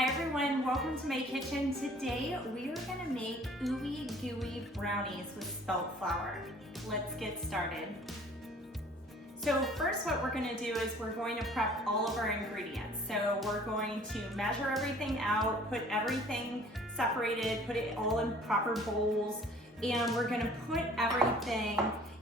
Hi everyone, welcome to my kitchen. Today we are gonna make gooey brownies with spelt flour. Let's get started. So first what we're gonna do is we're going to prep all of our ingredients. So we're going to measure everything out, put everything separated, put it all in proper bowls, and we're gonna put everything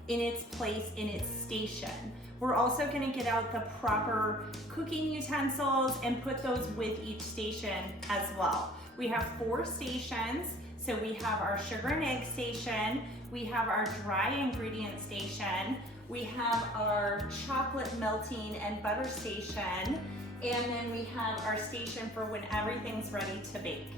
in its place, in its station. We're also gonna get out the proper cooking utensils and put those with each station as well. We have 4 stations. So we have our sugar and egg station, we have our dry ingredient station, we have our chocolate melting and butter station, and then we have our station for when everything's ready to bake.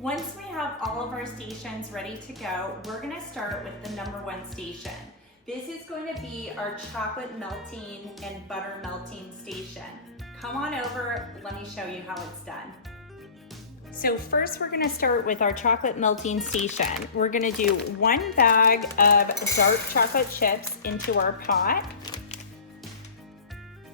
Once we have all of our stations ready to go, we're gonna start with the number 1 station. This is going to be our chocolate melting and butter melting station. Come on over, let me show you how it's done. So first we're gonna start with our chocolate melting station. We're gonna do 1 bag of dark chocolate chips into our pot.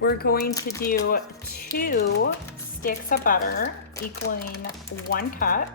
We're going to do 2 sticks of butter equaling 1 cup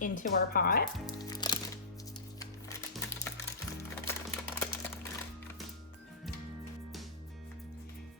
into our pot.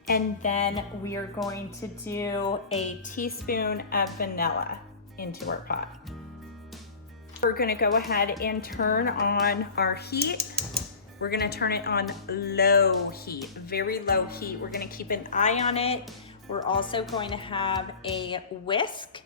And then we are going to do a teaspoon of vanilla into our pot. We're gonna go ahead and turn on our heat. We're gonna turn it on low heat, very low heat. We're gonna keep an eye on it. We're also going to have a whisk,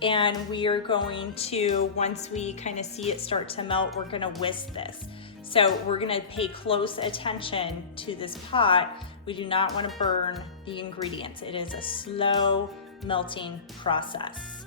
and we are going to, once we kind of see it start to melt, we're gonna whisk this. So we're gonna pay close attention to this pot. We do not want to burn the ingredients. It is a slow melting process.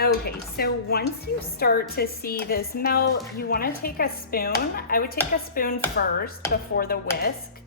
Okay, so once you start to see this melt, you want to take a spoon. I would take a spoon first before the whisk,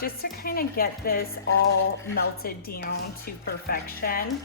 just to kind of get this all melted down to perfection.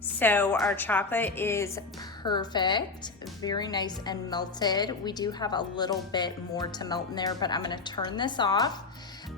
So our chocolate is perfect, very nice and melted. We do have a little bit more to melt in there, but I'm gonna turn this off.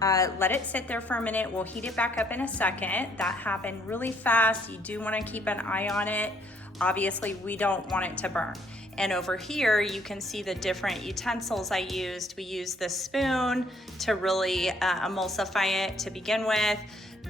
Let it sit there for a minute. We'll heat it back up in a second. That happened really fast. You do wanna keep an eye on it. Obviously, we don't want it to burn. And over here, you can see the different utensils I used. We used the spoon to really emulsify it to begin with.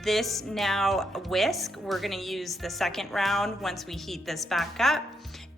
This now whisk, we're gonna use the second round once we heat this back up,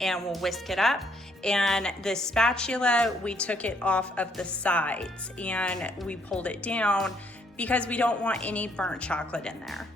and we'll whisk it up. And the spatula, we took it off of the sides and we pulled it down because we don't want any burnt chocolate in there.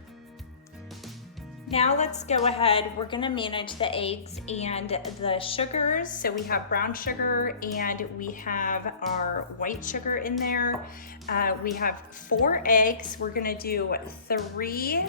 Now let's go ahead, we're gonna manage the eggs and the sugars. So we have brown sugar and we have our white sugar in there. We have 4 eggs. We're gonna do 3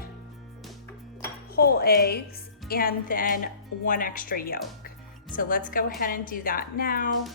whole eggs and then 1 extra yolk. So let's go ahead and do that now.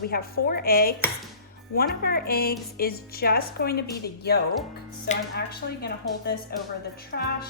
We have 4 eggs. One of our eggs is just going to be the yolk. So I'm actually gonna hold this over the trash.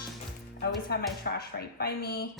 I always have my trash right by me.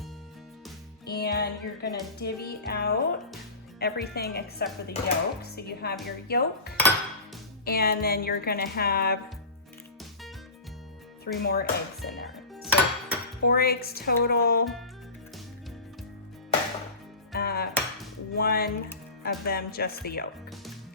And you're gonna divvy out everything except for the yolk. So you have your yolk, and then you're gonna have 3 more eggs in there. So 4 eggs total. 1 of them just the yolk,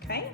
okay?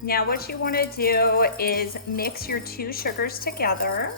Now what you want to do is mix your 2 sugars together.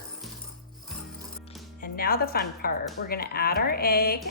And now the fun part, we're going to add our egg.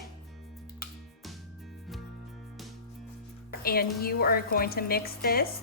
And you are going to mix this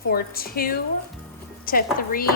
for 2 to 3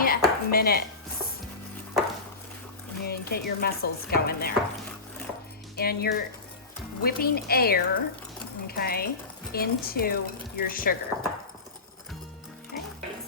minutes. And get your muscles going there. And you're whipping air, okay, into your sugar.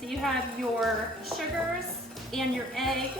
So you have your sugars and your egg,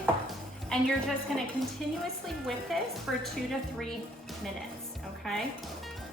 and you're just gonna continuously whip this for 2 to 3 minutes, okay?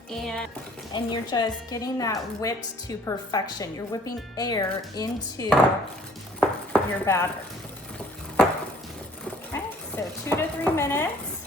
And you're just getting that whipped to perfection. You're whipping air into your batter. Okay, so 2 to 3 minutes.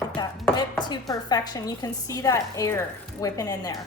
Get that whipped to perfection. You can see that air whipping in there.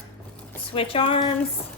Switch arms.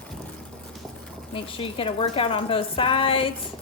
Make sure you get a workout on both sides.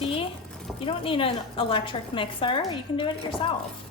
See, you don't need an electric mixer. You can do it yourself.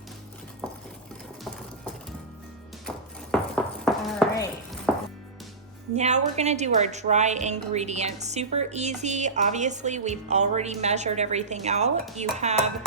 All right. Now we're gonna do our dry ingredients. Super easy. Obviously, we've already measured everything out. You have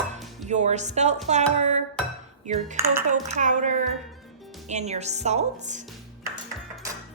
your spelt flour, your cocoa powder, and your salt.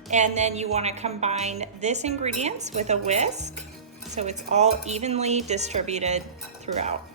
And then you wanna combine this ingredients with a whisk so it's all evenly distributed throughout.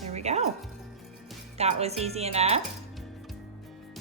There we go. That was easy enough.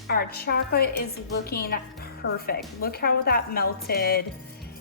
Our chocolate is looking perfect. Look how that melted.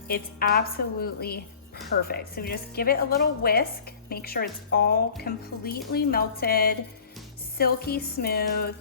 It's absolutely perfect. So we just give it a little whisk, make sure it's all completely melted, silky smooth,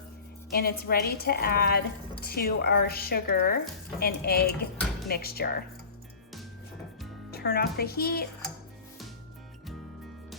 and it's ready to add to our sugar and egg mixture. Turn off the heat.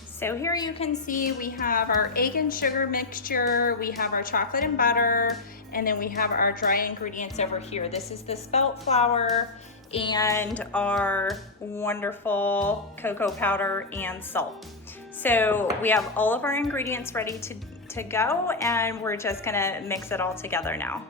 So here you can see we have our egg and sugar mixture, we have our chocolate and butter, and then we have our dry ingredients over here. This is the spelt flour and our wonderful cocoa powder and salt. So we have all of our ingredients ready to go, and we're just gonna mix it all together now.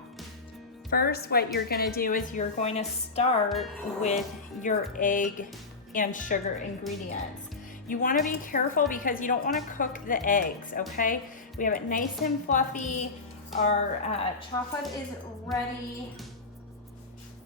First, what you're gonna do is you're going to start with your egg and sugar ingredients. You wanna be careful because you don't wanna cook the eggs, okay? We have it nice and fluffy. Our chocolate is ready.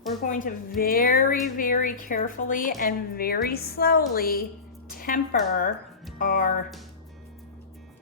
We're going to very, very carefully and very slowly temper our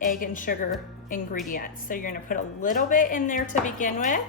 egg and sugar ingredients. So you're gonna put a little bit in there to begin with,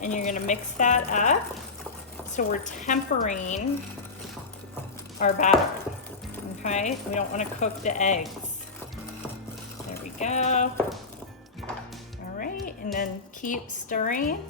and you're gonna mix that up. So we're tempering our batter, okay? We don't wanna cook the eggs. There we go. All right, and then keep stirring,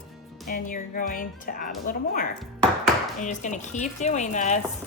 and you're going to add a little more. And you're just gonna keep doing this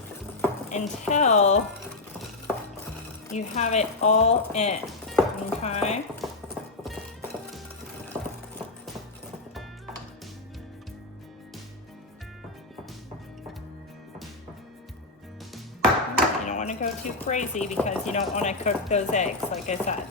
until you have it all in, okay? You don't wanna go too crazy because you don't wanna cook those eggs, like I said.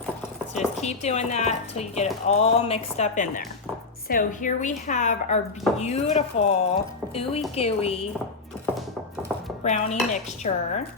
So just keep doing that until you get it all mixed up in there. So here we have our beautiful ooey gooey brownie mixture.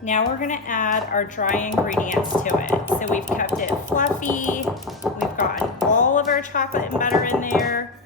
Now we're gonna add our dry ingredients to it. So we've kept it fluffy. We've gotten all of our chocolate and butter in there.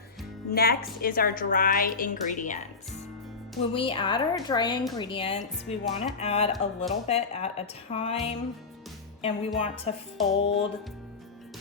Next is our dry ingredients. When we add our dry ingredients, we wanna add a little bit at a time, and we want to fold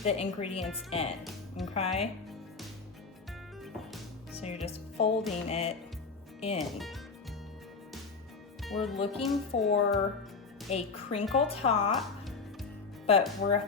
the ingredients in, okay? So you're just folding it in. We're looking for a crinkle top, but we're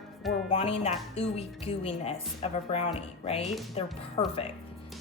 wanting that ooey gooiness of a brownie, right? They're perfect.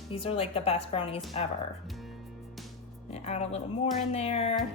These are like the best brownies ever. And add a little more in there.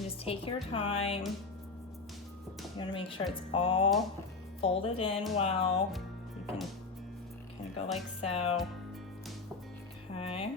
Just take your time. You wanna make sure it's all folded in well. You can kind of go like so. Okay.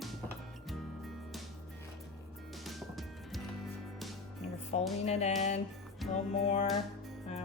You're folding it in a little more.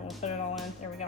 We'll put it all in. There we go.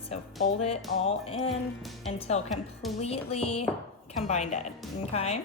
So fold it all in until completely combined, okay?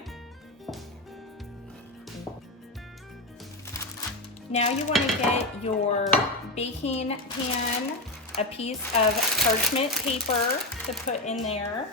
Now you want to get your baking pan, a piece of parchment paper to put in there,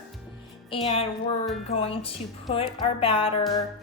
and we're going to put our batter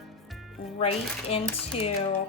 right into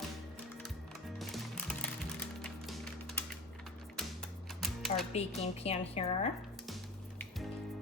our baking pan here.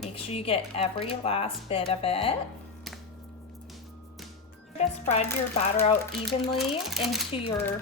Make sure you get every last bit of it. Just spread your batter out evenly into your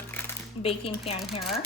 baking pan here.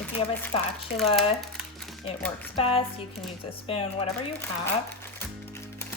If you have a spatula, it works best. You can use a spoon, whatever you have.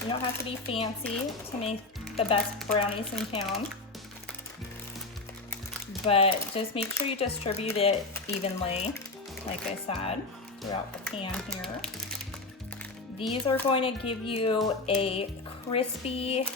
You don't have to be fancy to make the best brownies in town, but just make sure you distribute it evenly, like I said, throughout the pan here. These are going to give you a crispy,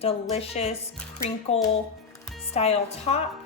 delicious crinkle style top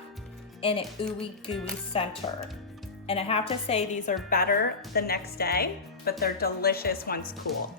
an ooey gooey center. And I have to say these are better the next day, but they're delicious once cool.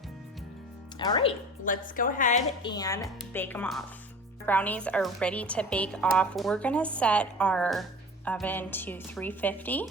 All right, let's go ahead and bake them off. Brownies are ready to bake off. We're gonna set our oven to 350.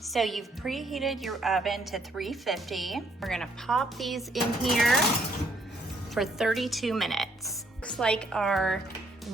So you've preheated your oven to 350. We're gonna pop these in here for 32 minutes. Looks like our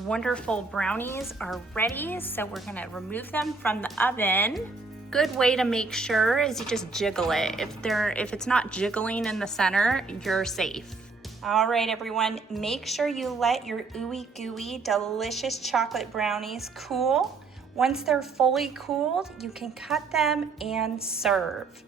wonderful brownies are ready, so we're gonna remove them from the oven. Good way to make sure is you just jiggle it. If it's not jiggling in the center, you're safe. All right, everyone, make sure you let your ooey gooey delicious chocolate brownies cool. Once they're fully cooled, you can cut them and serve.